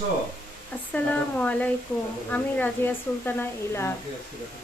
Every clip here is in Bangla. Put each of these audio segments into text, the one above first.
আসসালামু আলাইকুম, আমি রাজিয়া সুলতানা ইলা।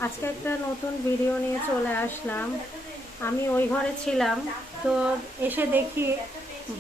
আজকে একটা নতুন ভিডিও নিয়ে চলে আসলাম। আমি ওই ঘরে ছিলাম, তো এসে দেখি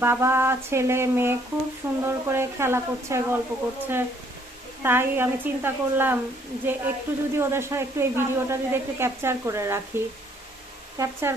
বাবা ছেলে মেয়ে খুব সুন্দর করে খেলা করছে, গল্প করছে। তাই আমি চিন্তা করলাম যে একটু যদি ওদের সাথে একটু এই ভিডিওটা যদি একটু ক্যাপচার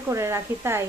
করে রাখি তাই।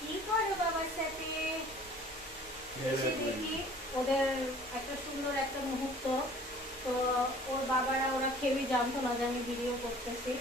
কি করো বাবার সাথে? এসে দেখি ওদের একটা সুন্দর একটা মুহূর্ত। তো ওর বাবারা ওরা কেউই জানতো না যে আমি ভিডিও করতেছি।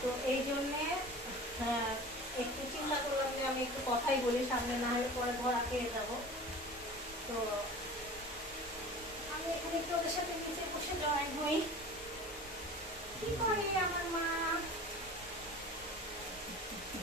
তো এই জন্যে একটু চিন্তা করলাম যে আমি একটু কথাই বলি, সামনে না হলে পরে ধরা খেয়ে যাবো। তো আমি এখানে একটু ওদের সাথে নিচে বসে জয়েন হই। কি করে আমার মা?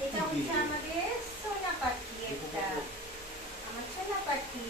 এটা হচ্ছে আমাদের সোনা পাখি, একটা আমার সোনা পাখি।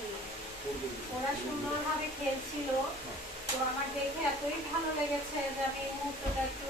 ওরা সুন্দরভাবে খেলছিল, তো আমার দেখে এতই ভালো লেগেছে যে আমি এই মুহূর্তটা একটু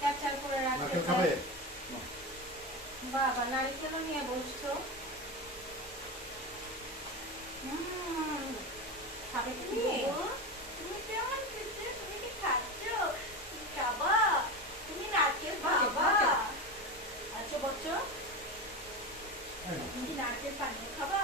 ক্যাপচার করে রাখতে চাই। বাবা নারকেলও নিয়ে বসছো। খাবে তুমি? তুমি কেমন খেতে? তুমি কি খাচ্ছ? তুমি খাবা? তুমি নারকেল খাবা? আচ্ছা বচ্চো, তুমি কি নারকেল পানীয় খাবা?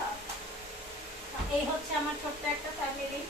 এই হচ্ছে আমার ছোট্ট একটা ফ্যামিলি,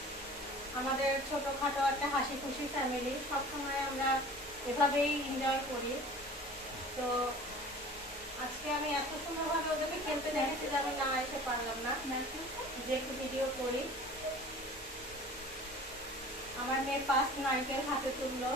আমাদের ছোটখাটো একটা হাসি খুশি ফ্যামিলি। সবসময় আমরা এভাবেই এনজয় করি। তো আজকে আমি এত সুন্দরভাবে ওদেরকে খেলতে দেখেছি যে আমি না এসে পারলাম না যে একটু ভিডিও করি। আমার মেয়ে ফার্স্ট নারকেল হাতে তুললো,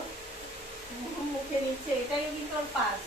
মুখে নিচ্ছে। এটাই কিন্তু ওর ফার্স্ট,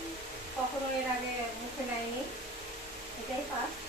কখনো এর আগে মুখে নেয়নি, এটাই ফার্স্ট।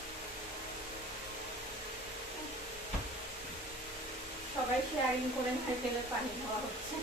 সবাই শেয়ারিং করে নারকেলের পানি খাওয়া হচ্ছে।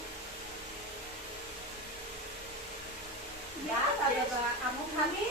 আমু খাবে?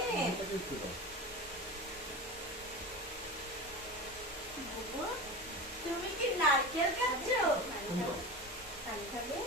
তুমি কি নারকেল খাচ্ছ? পানি খাবে?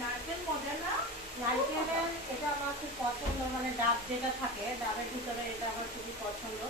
নারকেল মজা না? নারকেলের এটা আমার খুব পছন্দ, মানে ডাব যেটা থাকে ডাবের ভিতরে, এটা আমার খুবই পছন্দ।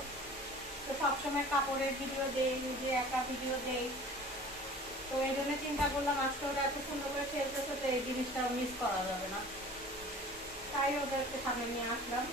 তো সবসময় কাপড়ের ভিডিও দেই, নিজে একা ভিডিও দেই। তো এই জন্য চিন্তা করলাম আজকে ওরা এত সুন্দর করে খেলতেছে, তো এই জিনিসটা মিস করা যাবে না, তাই ওদেরকে সামনে নিয়ে আসলাম।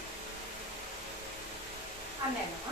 আর নেয় না,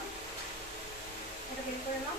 এটা বের করে নাও।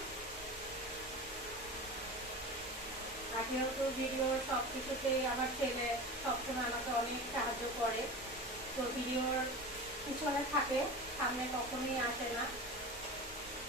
আর যেহেতু ভিডিওর সব কিছুতে আমার ছেলে সবসময় আমাকে অনেক সাহায্য করে, তো ভিডিওর পিছনে থাকে, সামনে কখনোই আসে না।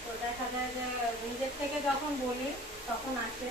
তো দেখা যায় যে নিজের থেকে যখন বলি তখন আসে।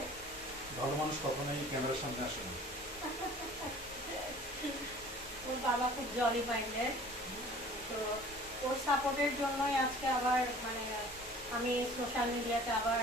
ভালো মানুষ কখনোই ক্যামেরার সামনে আসে না। ওর বাবা খুব জলি মাইন্ডেড, তো ওর সাপোর্টের জন্যই আজকে আবার মানে আমি সোশ্যাল মিডিয়াতে আবার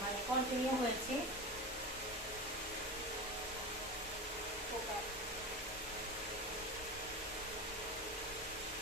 মানে কন্টিনিউ হয়েছি।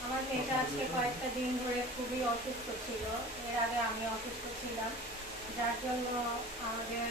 আমার মেয়েটা আজকে কয়েকটা দিন ধরে খুবই অসুস্থ ছিল, এর আগে আমি অসুস্থ ছিলাম, যার জন্য আমাদের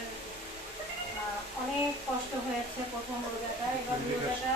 অনেক কষ্ট হয়েছে প্রথম রোজাটা। এবার রোজাটা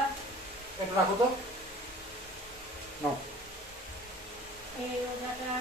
রাখো তো, এই রোজাটা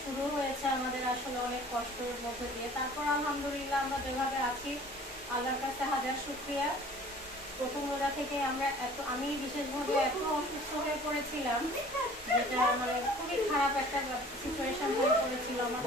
শুরু হয়েছে আমাদের আসলে অনেক কষ্টের মধ্যে দিয়ে। তারপর আলহামদুলিল্লাহ আমরা যেভাবে আছি আল্লাহর কাছে হাজার শুকরিয়া। প্রথম রোজা থেকে আমি বিশেষভাবে এত অসুস্থ হয়ে পড়েছিলাম, যেটা মানে খুবই খারাপ একটা সিচুয়েশন হয়ে পড়েছিল। আমার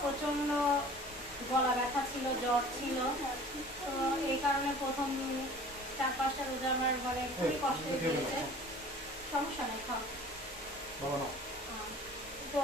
প্রচন্ড গলা ব্যথা ছিল, জ্বর ছিল। তো এই কারণে প্রথম 4-5টা রোজা আমার মানে খুবই কষ্ট হয়েছে। সমস্যা নেই, খাও। তো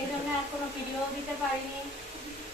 এই জন্য আর কোনো ভিডিও দিতে পারিনি,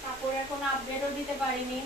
কাপড়ের কোনো আপডেটও দিতে পারিনি।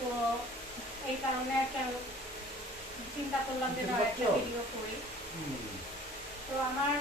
তো এই কারণে একটা চিন্তা করলাম যে একটা ভিডিও করি। তো আমার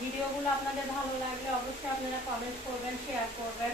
ভিডিওগুলো আপনাদের ভালো লাগলে অবশ্যই আপনারা কমেন্ট করবেন, শেয়ার করবেন।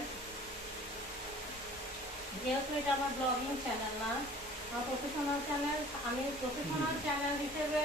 যেহেতু এটা আমার ব্লগিং চ্যানেল না, আমার প্রফেশনাল চ্যানেল, আমি প্রফেশনাল চ্যানেল হিসেবে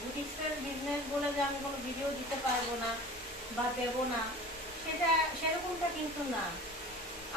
বুটিক্সের বিজনেস বলে যে আমি কোনো ভিডিও দিতে পারবো না বা দেবো না, সেরকমটা কিন্তু না।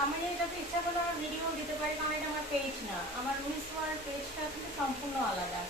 আমি এটাতে ইচ্ছা করলে আমার ভিডিও দিতে পারি, কারণ এটা আমার পেজ না। আমার মিস ওয়ার্ল্ড পেজটা কিন্তু সম্পূর্ণ আলাদা।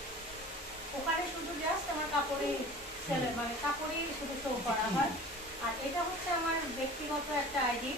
ওখানে শুধু জাস্ট আমার কাপড়ই সেলে, মানে কাপড়ই শুধু শো করা হয়। আর এটা হচ্ছে আমার ব্যক্তিগত একটা আইডি।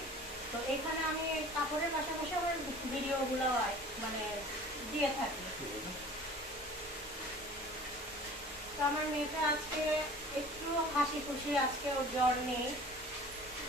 তো এখানে আমি কাপড়ের পাশাপাশি আমার ভিডিওগুলো মানে দিয়ে থাকি। তো আমার মেয়েটা আজকে একটু হাসি খুশি, আজকে ওর জ্বর নেই,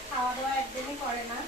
খাওয়া দাওয়া একদমই করে না,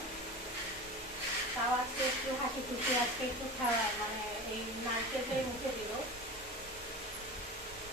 তাও আজকে একটু হাসি খুশি, আজকে একটু খাওয়া মানে এই নারকেলটাই মুখে দিল।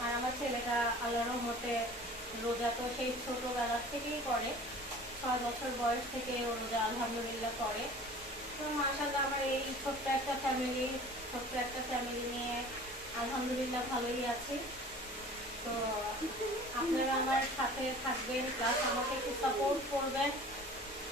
আর আমার ছেলেটা আল্লাহর রহমতে রোজা তো সেই ছোটবেলা থেকেই করে, 6 বছর বয়স থেকে ও রোজা আলহামদুলিল্লাহ করে। তো মাশাআল্লাহ আমার এই ছোট্ট একটা ফ্যামিলি নিয়ে আলহামদুলিল্লাহ ভালোই আছি। তো আপনারা আমার সাথে থাকবেন, প্লাস আমাকে একটু সাপোর্ট করবেন,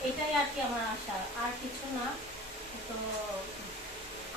এটাই আর কি আমার আশা, আর কিছু না। তো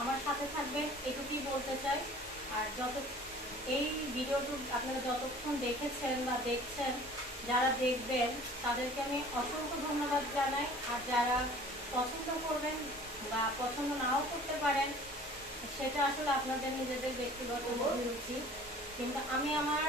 আমার সাথে থাকবেন এটুকুই বলতে চাই। আর এই ভিডিওটুকু আপনারা যতক্ষণ দেখেছেন বা দেখছেন, যারা দেখবেন তাদেরকে আমি অসংখ্য ধন্যবাদ জানাই। আর যারা পছন্দ করবেন বা পছন্দ নাও করতে পারেন, সেটা আসলে আপনাদের নিজেদের ব্যক্তিগত অভিরুচি। কিন্তু আমি আমার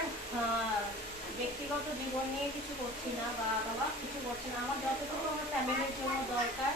ব্যক্তিগত জীবন নিয়ে কিছু করছি না বা কিছু করছি না। আমার যতটুকু আমার ফ্যামিলির জন্য দরকার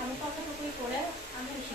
আমি ততটুকুই করে আমি খুশি।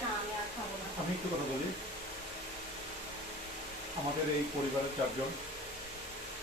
না আমি আর খাবো না। আমি একটু কথা বলি। আমাদের এই পরিবারের 4 জন,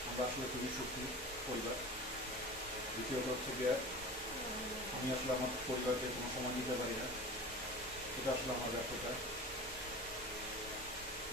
আমরা আসলে খুবই সুখী পরিবার। দ্বিতীয়ত হচ্ছে গিয়ে আমি আসলে আমার পরিবারকে কোনো সময় দিতে পারি না, এটা আসলে আমার ব্যর্থতা।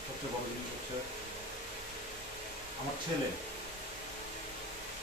সবচেয়ে বড় জিনিস হচ্ছে আমার ছেলে,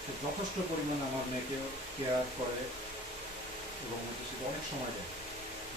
সে যথেষ্ট পরিমাণে আমার মেয়েকে কেয়ার করে এবং হচ্ছে সে অনেক সময় দেয়,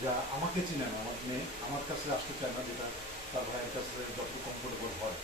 যা আমাকে চিনে না। আমার মেয়ে আমার কাছে আসতে চায় না, যেটা তার ভাইয়ের কাছে যতটুকু কমফোর্টেবল হয়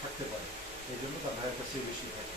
থাকতে পারে, এই জন্য তার ভাইয়ের কাছেই বেশি থাকে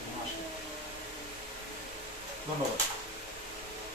এবং আসে। ধন্যবাদ।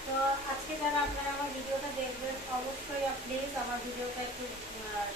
তো আজকে যারা আপনারা আমার ভিডিওটা দেখবেন, অবশ্যই প্লিজ আমার ভিডিওটা একটু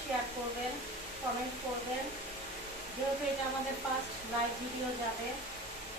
শেয়ার করবেন, কমেন্ট করবেন, যেহেতু এটা আমাদের ফার্স্ট লাইভ ভিডিও যাবে।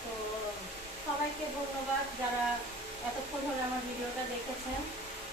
তো সবাইকে ধন্যবাদ যারা এতক্ষণ ধরে আমার ভিডিওটা দেখেছেন,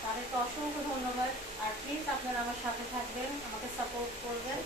তাদেরকে অসংখ্য ধন্যবাদ। আর প্লিজ আপনারা আমার সাথে থাকবেন, আমাকে সাপোর্ট করবেন।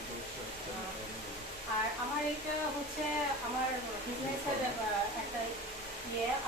আর আমার এইটা হচ্ছে আমার বিজনেসের একটা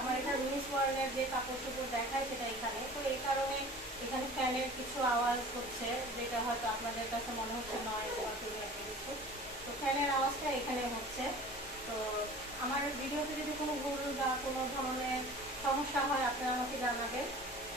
আমার এটা মিস ওয়ার্ল্ডের যে কাপড় চোপড় দেখায় সেটা এখানে। তো এই কারণে এখানে ফ্যানের কিছু আওয়াজ হচ্ছে, যেটা হয়তো আপনাদের কাছে মনে হচ্ছে নয়েজ বা কোনো একটা কিছু। তো ফ্যানের আওয়াজটা এখানে হচ্ছে। তো আমার ভিডিওতে যদি কোনো ভুল বা কোনো ধরনের সমস্যা হয় আপনারা আমাকে জানাবেন,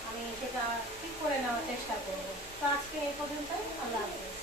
আমি সেটা ঠিক করে নেওয়ার চেষ্টা করব। তো আজকে এই পর্যন্তই, আল্লাহ হাফেজ।